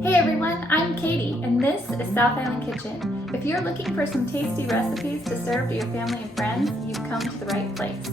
Hey everyone, I'm Katie and this is South Island Kitchen. If you're looking for some tasty recipes to serve to your family and friends, you've come to the right place.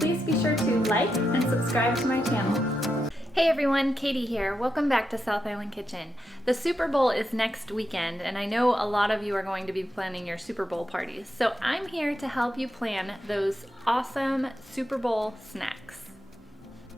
Please be sure to like and subscribe to my channel. Hey everyone, Katie here. Welcome back to South Island Kitchen. The Super Bowl is next weekend and I know a lot of you are going to be planning your Super Bowl parties. So I'm here to help you plan those awesome Super Bowl snacks.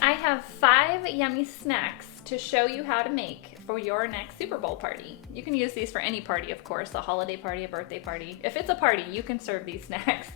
I have 5 yummy snacks to show you how to make for your next Super Bowl party. You can use these for any party, of course, a holiday party, a birthday party. If it's a party, you can serve these snacks.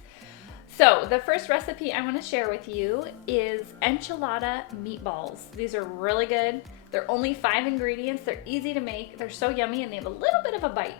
So the first recipe I want to share with you is Enchilada Meatballs. These are really good. They're only 5 ingredients. They're easy to make. They're so yummy and they have a little bit of a bite.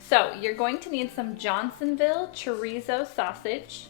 So you're going to need some Johnsonville Chorizo sausage,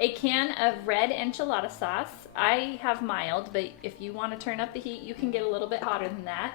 a can of red enchilada sauce. I have mild, but if you want to turn up the heat, you can get a little bit hotter than that.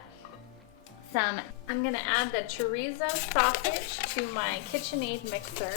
I'm gonna add the chorizo sausage to my KitchenAid mixer.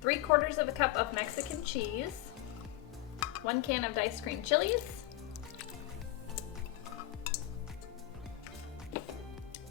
3/4 of a cup of Mexican cheese, 1 can of diced green chilies,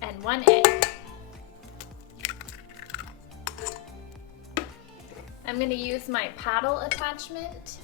and 1 egg. I'm going to use my paddle attachment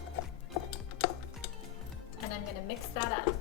and I'm going to mix that up.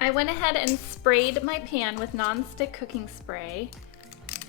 I went ahead and sprayed my pan with non-stick cooking spray,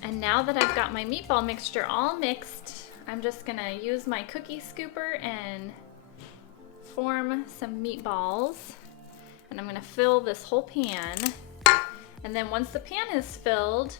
and now that I've got my meatball mixture all mixed, I'm just going to use my cookie scooper and form some meatballs, and I'm going to fill this whole pan. And then once the pan is filled,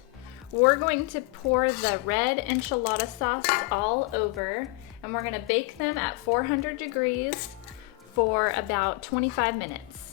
we're going to pour the red enchilada sauce all over, and we're going to bake them at 400 degrees for about 25 minutes.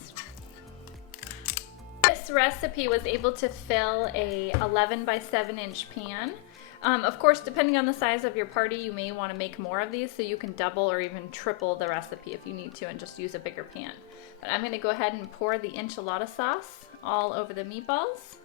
This recipe was able to fill a 11 by 7 inch pan. Of course, depending on the size of your party, you may want to make more of these, so you can double or even triple the recipe if you need to and just use a bigger pan. But I'm going to go ahead and pour the enchilada sauce all over the meatballs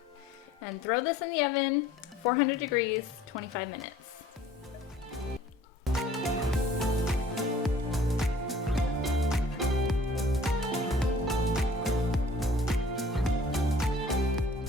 and throw this in the oven, 400 degrees, 25 minutes.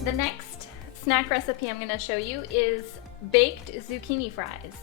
The next snack recipe I'm gonna show you is baked zucchini fries.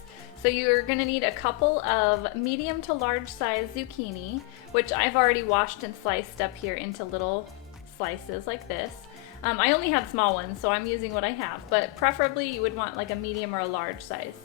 So you're gonna need a couple of medium to large size zucchini, which I've already washed and sliced up here into little slices like this. I only had small ones, so I'm using what I have, but preferably you would want like a medium or a large size.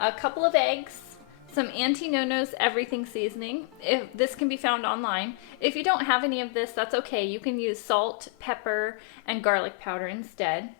A couple of eggs, some Auntie Nono's everything seasoning. This can be found online. If you don't have any of this, that's okay. You can use salt, pepper, and garlic powder instead.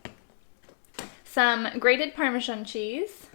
Some grated parmesan cheese,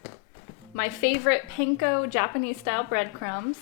my favorite Panko Japanese style breadcrumbs,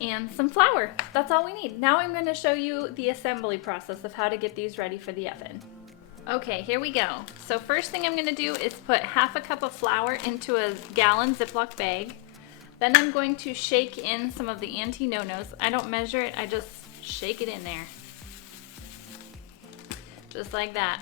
and some flour. That's all we need. Now I'm going to show you the assembly process of how to get these ready for the oven. Okay, here we go. So first thing I'm going to do is put 1/2 cup of flour into a gallon Ziploc bag. Then I'm going to shake in some of the Auntie Nonos. I don't measure it, I just shake it in there. Just like that.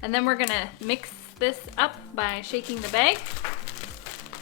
And then we're going to mix this up by shaking the bag.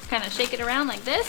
Kind of shake it around like this.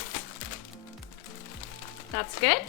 That's good.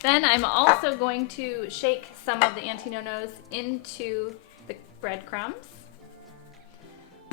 Then I'm also going to shake some of the Auntie Nonos into the breadcrumbs.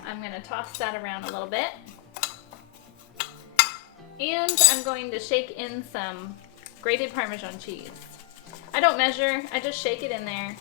I'm going to toss that around a little bit. And I'm going to shake in some grated Parmesan cheese. I don't measure, I just shake it in there.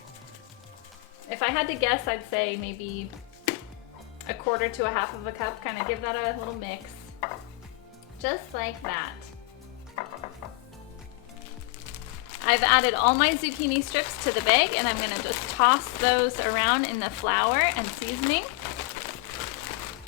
If I had to guess, I'd say maybe 1/4 to 1/2 of a cup, kind of give that a little mix. Just like that. I've added all my zucchini strips to the bag and I'm gonna just toss those around in the flour and seasoning.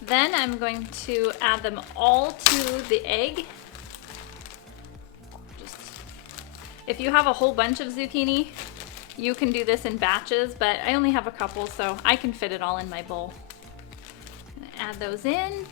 Then I'm going to add them all to the egg. If you have a whole bunch of zucchini, you can do this in batches, but I only have a couple, so I can fit it all in my bowl. I'm gonna add those in.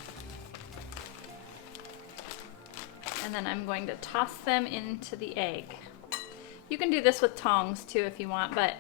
And then I'm going to toss them into the egg. You can do this with tongs too if you want, but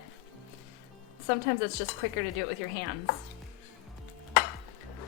sometimes it's just quicker to do it with your hands.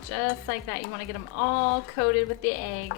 Just like that. You want to get them all coated with the egg.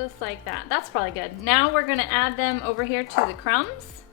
Just like that. That's probably good. Now we're gonna add them over here to the crumbs.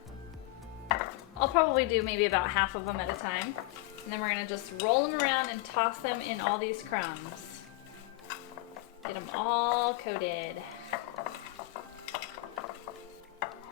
I'll probably do maybe about half of them at a time. And then we're gonna just roll them around and toss them in all these crumbs. Get them all coated.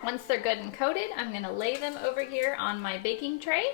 Once they're good and coated, I'm gonna lay them over here on my baking tray.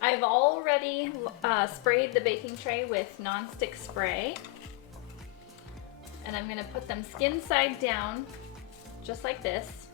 I've already sprayed the baking tray with nonstick spray. And I'm gonna put them skin side down, just like this.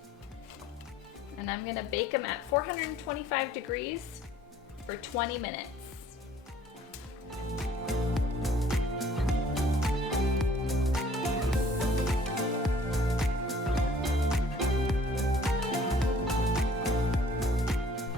And I'm gonna bake them at 425 degrees for 20 minutes.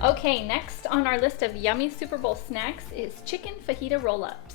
Okay, next on our list of yummy Super Bowl snacks is chicken fajita roll-ups.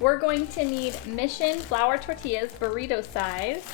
We're going to need Mission flour tortillas burrito size,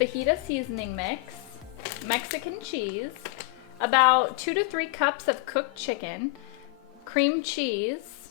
fajita seasoning mix, Mexican cheese, about 2 to 3 cups of cooked chicken, cream cheese,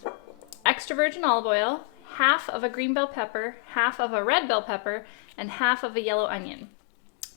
extra virgin olive oil, half of a green bell pepper, half of a red bell pepper, and half of a yellow onion.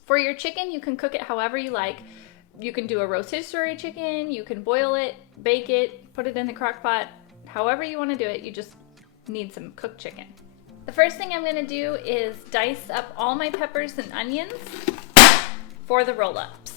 For your chicken, you can cook it however you like. You can do a rotisserie chicken, you can boil it, bake it, put it in the crock pot, however you want to do it, you just need some cooked chicken. The first thing I'm going to do is dice up all my peppers and onions for the roll-ups.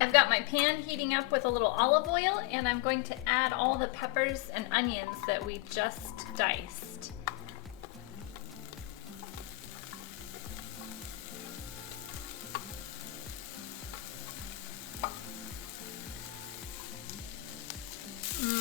I've got my pan heating up with a little olive oil, and I'm going to add all the peppers and onions that we just diced.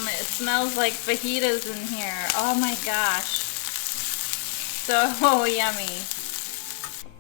It smells like fajitas in here. Oh my gosh. So yummy.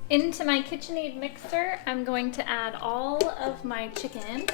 Into my KitchenAid mixer, I'm going to add all of my chicken,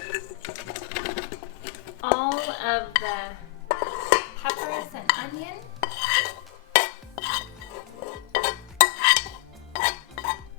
all of the peppers and onion,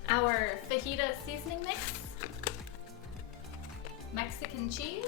our fajita seasoning mix, Mexican cheese.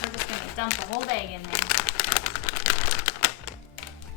We're just going to dump the whole bag in there.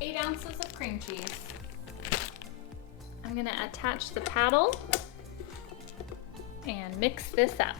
8 ounces of cream cheese. I'm going to attach the paddle and mix this up.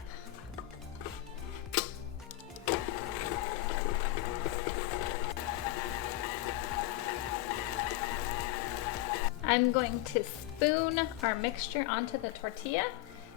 I'm going to spoon our mixture onto the tortilla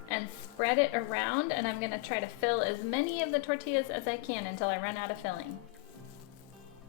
and spread it around, and I'm going to try to fill as many of the tortillas as I can until I run out of filling.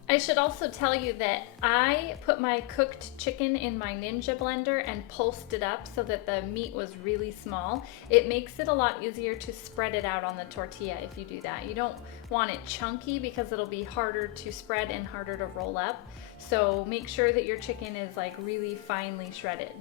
I should also tell you that I put my cooked chicken in my Ninja blender and pulsed it up so that the meat was really small. It makes it a lot easier to spread it out on the tortilla if you do that. You don't want it chunky because it'll be harder to spread and harder to roll up. So make sure that your chicken is like really finely shredded.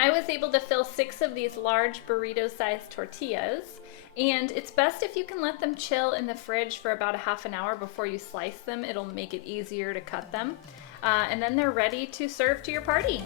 I was able to fill 6 of these large burrito-sized tortillas, and it's best if you can let them chill in the fridge for about a half an hour before you slice them. It'll make it easier to cut them. And then they're ready to serve to your party.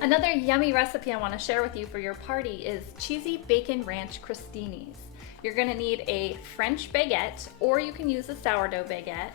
Another yummy recipe I want to share with you for your party is cheesy bacon ranch crostinis. You're going to need a French baguette, or you can use a sourdough baguette,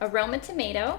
a Roma tomato,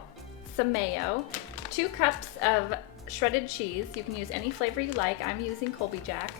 some mayo, 2 cups of shredded cheese. You can use any flavor you like. I'm using Colby Jack.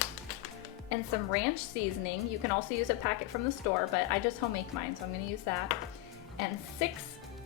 And some ranch seasoning. You can also use a packet from the store, but I just home make mine, so I'm going to use that. And 6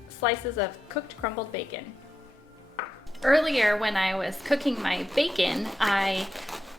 slices of cooked crumbled bacon. Earlier when I was cooking my bacon, I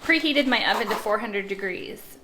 preheated my oven to 400 degrees.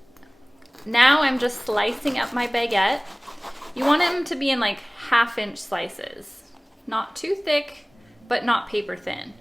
Now I'm just slicing up my baguette. You want them to be in like 1/2-inch slices. Not too thick, but not paper thin.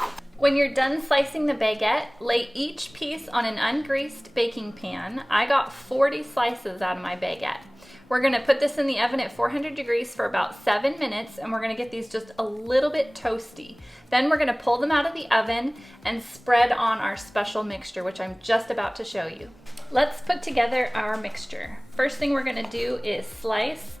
When you're done slicing the baguette, lay each piece on an ungreased baking pan. I got 40 slices out of my baguette. We're gonna put this in the oven at 400 degrees for about 7 minutes, and we're gonna get these just a little bit toasty. Then we're gonna pull them out of the oven and spread on our special mixture, which I'm just about to show you. Let's put together our mixture. First thing we're gonna do is slice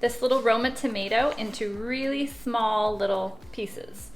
this little Roma tomato into really small little pieces.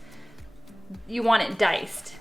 You want it diced.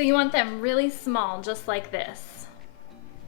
So you want them really small, just like this.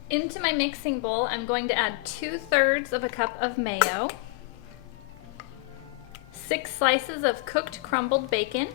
Into my mixing bowl, I'm going to add 2/3 of a cup of mayo, 6 slices of cooked crumbled bacon,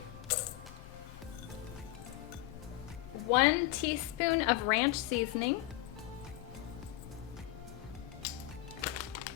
1 teaspoon of ranch seasoning,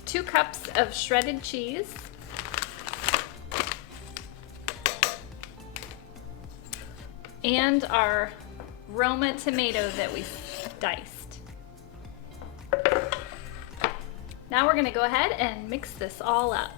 2 cups of shredded cheese, and our Roma tomato that we diced. Now we're gonna go ahead and mix this all up.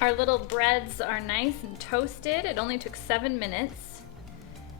Our little breads are nice and toasted. It only took 7 minutes.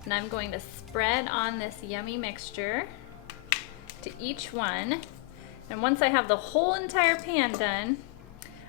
And I'm going to spread on this yummy mixture to each one. And once I have the whole entire pan done,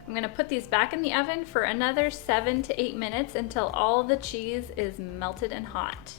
I'm gonna put these back in the oven for another 7 to 8 minutes until all the cheese is melted and hot.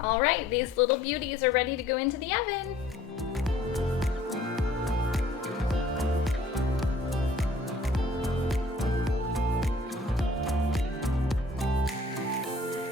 All right, these little beauties are ready to go into the oven.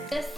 This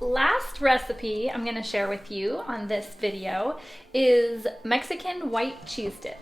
last recipe I'm gonna share with you on this video is Mexican white cheese dip.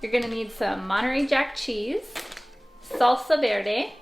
You're gonna need some Monterey Jack cheese, salsa verde,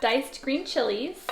diced green chilies,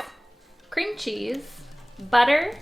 cream cheese, butter,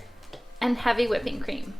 and heavy whipping cream.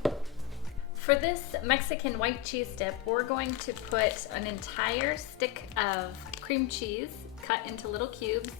For this Mexican white cheese dip, we're going to put an entire stick of cream cheese cut into little cubes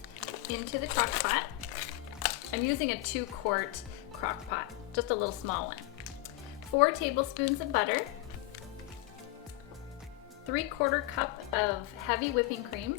into the crock pot. I'm using a 2-quart crock pot, just a little small one. 4 tablespoons of butter, 3/4 cup of heavy whipping cream,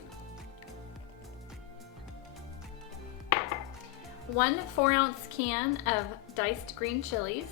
1 4-ounce can of diced green chilies,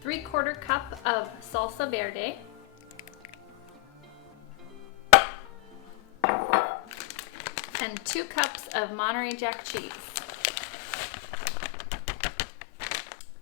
3/4 cup of salsa verde, and 2 cups of Monterey Jack cheese.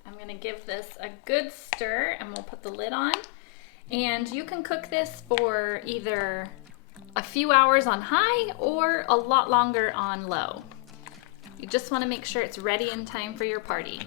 I'm gonna give this a good stir and we'll put the lid on. And you can cook this for either a few hours on high or a lot longer on low. You just wanna make sure it's ready in time for your party.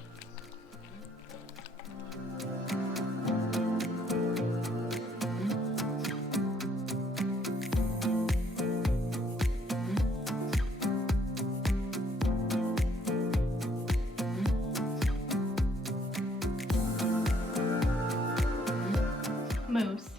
Moose,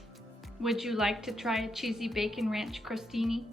would you like to try a cheesy bacon ranch crostini?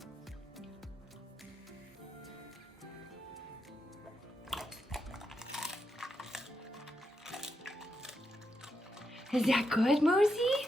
Is that good, Moosey?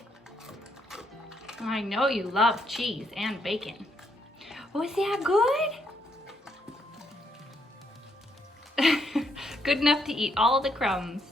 I know you love cheese and bacon. Oh, is that good? Good enough to eat all the crumbs.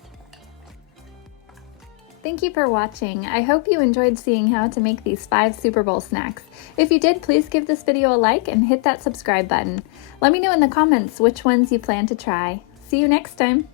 Thank you for watching. I hope you enjoyed seeing how to make these 5 Super Bowl snacks. If you did, please give this video a like and hit that subscribe button. Let me know in the comments which ones you plan to try. See you next time.